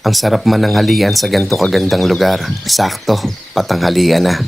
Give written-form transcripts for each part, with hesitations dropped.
Ang sarap man ng halian sa ganito kagandang lugar. Sakto, patanghalian na.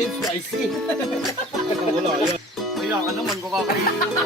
Spicy. Wala yan. Kaya ka naman kung kakainin mo.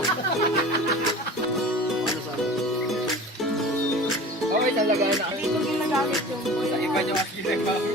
Okay, talaga na. Dito ginagamit yung boy. Sa iba nyo at ginagamit.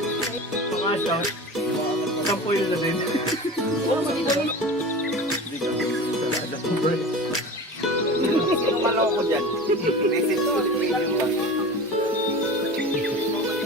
Mga shot. Sampo yun na din. Hindi ka salada po bro. Sino maloko dyan? Message to the medium lang.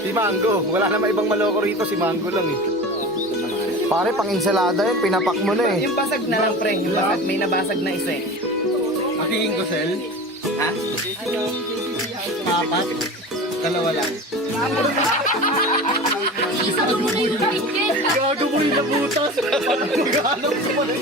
Si Mango. Wala naman ibang maloko rito. Si Mango lang eh. Pare, pang ensalada yan. Pinapak mo na eh. Yung basag na lang, pre. Yung basag, may nabasag na isa eh. Aking gusel? Ha? Apat? Dalawa lang. Gago mo yung nabutas. Nag-alok ko pa rin.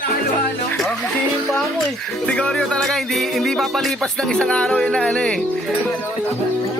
Halo-halo. Sisingin pa ako eh. Siguryo talaga, hindi papalipas ng isang araw yun na ano eh.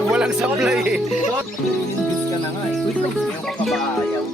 Walang sablay eh. Indus ka na nga eh. Yung kakabaayaw.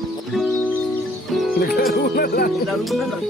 Naglaro na lang. Laro na lang.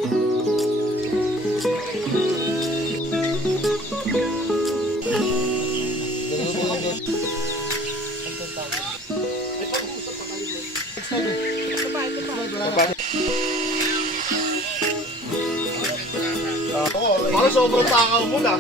Baka sobrang takaw mo na.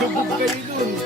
Lubog kayo dun.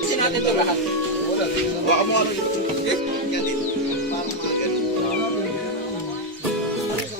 Kasi natin ito lahat. Baka mo ano yung ganit. Parang mga ganit.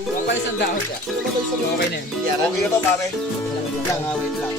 Huwag pa isang dahon siya. Okay na yun. Okay na ba pare? Wait lang ha, wait lang.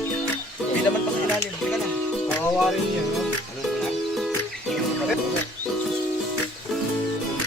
Hindi naman pang ilalim. Teka lang. Kawawarin niya, no?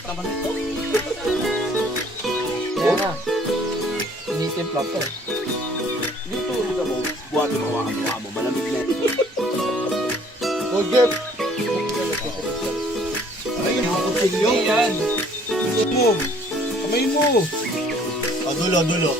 Taman ito. Yan na. Tinitimpla ko. Dito ulit mo. Buhatin mo, hawakan mo. Malamig na ito. Oh, Jeff! Ay, yung kutsilyo. Yan. Mo. Kamay mo. Dulo.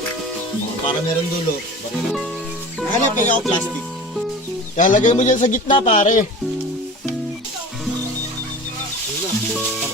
Para meron dulo. Hanap niya ako plastic. Kaya lagay mo dyan sa gitna, pare.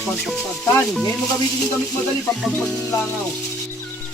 Pagpag. Tani, ngayon mo gamitin yung gamit madali. Pagpagpag ng langaw.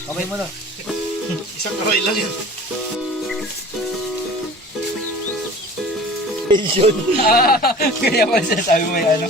Kamay mo na. Isang karay lang yan. Kaya pa siya sabi mo yung ano.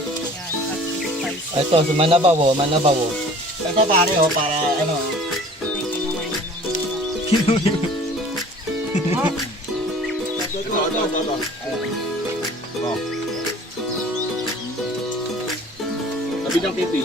Ito, manabawo. Ito pare, oh, para ano. Ito. Oh. Tabi ng pipi.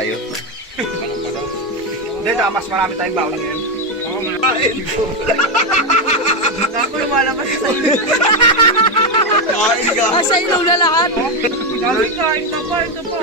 Tayo. Hindi, mas marami tayong baon ngayon. Oo, kain. Ako lumalabas sa iyo. Kain ka. Sa ilong na lahat. Sabi kain na pa, ito pa.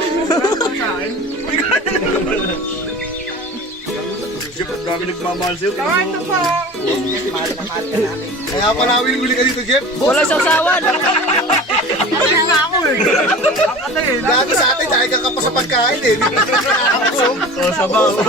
Jeff, dami nagmamahal sa'yo. Kain na pa. Mahal ka namin. Kaya pa nawili-wili ka dito, Jeff. Walang sasawan. Kain na ako eh. Lagi sa atin, dahil ka pa sa pagkain eh. Oo, sabaw.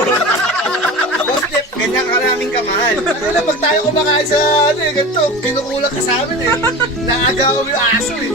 Boss Jeff, ganyan ka namin kamahal. Ano pag tayo kumakain sa ano eh, ganito, kinukulang ka sa amin eh. Naagaw mo yung aso eh.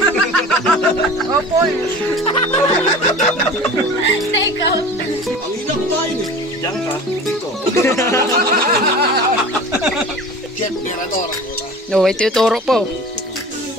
Opo eh. Take out. Ang hina kumain eh. Diyan ka, dito. Jeff, mirador. No, wait, tuturo po.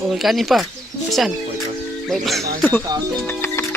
O, kanin pa. Saan? Wait.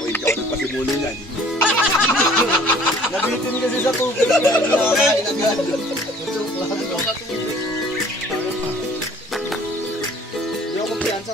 Oy, di ako nagpasimulo yan. Nabitin kasi sa tubig. Nakakain agad. Hindi ako kumpiyansa.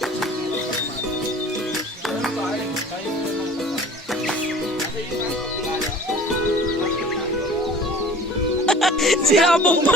Sinabog pa.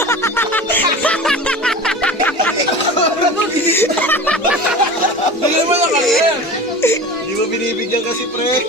Hindi mo binibigyan kasi, pre.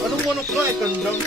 Anong manok ka eh? Kandang.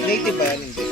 Native ba yan? Hindi.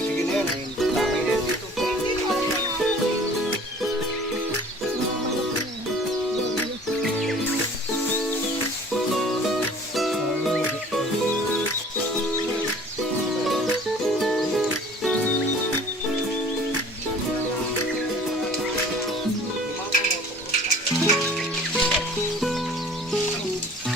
Sige na yan. Dami na yan dito.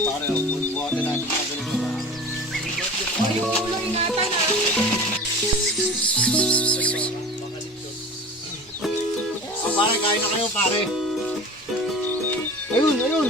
Pare, buhatin natin sa ganito. Pare, kain na kayo, pare. Ayun, ayun.